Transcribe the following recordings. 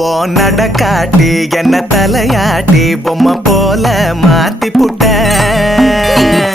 ஓ நடக்காட்டி என்ன தலையாட்டி பொம்மை போல மாத்தி புட்ட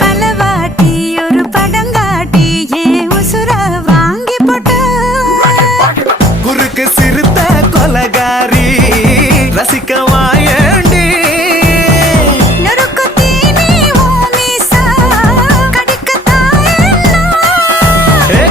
பலவாட்டி ஒரு படங்காட்டி ஏன் உசுர வாங்கி போட்ட குறுக்கு சிறுத்த கொலகாரி ரசிக்க வாயண்டி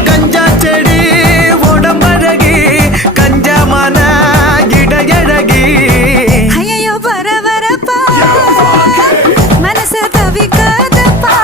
கஞ்சா செடி உடம்பழகி கஞ்சா மன இடையழகி ஐயோ பரபரப்பா மனசு தவிக்காதப்பா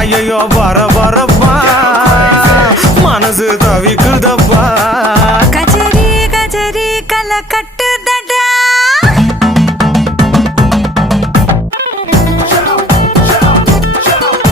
ஐயோ பரபரப்பா மனசு தவிக்குதப்பா